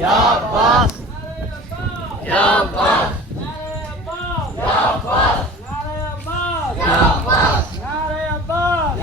या अब्बास या अब्बास या अब्बास या अब्बास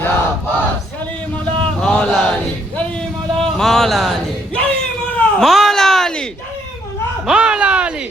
या अब्बास मौला अली मौला अली मौला अली मौला अली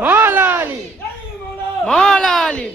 मौला अली मौला अली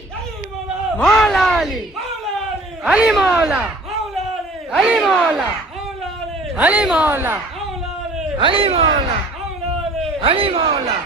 मौला अली अली मौला अली मौला अली मौला अली मौला अली मौला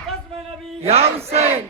या हुसैन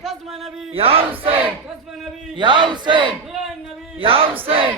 या हुसैन या हुसैन या हुसैन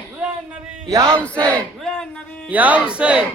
या हुसैन या हुसैन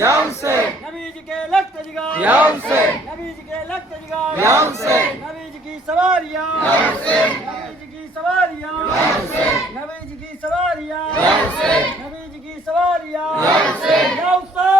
या हुसैन नबी जी के लख्त जिगार या हुसैन नबी जी के लख्त जिगार या हुसैन नबी जी की सवारियां या हुसैन नबी जी की सवारियां या हुसैन नबी जी की सवारियां या हुसैन नबी जी की सवारियां या हुसैन या हुसैन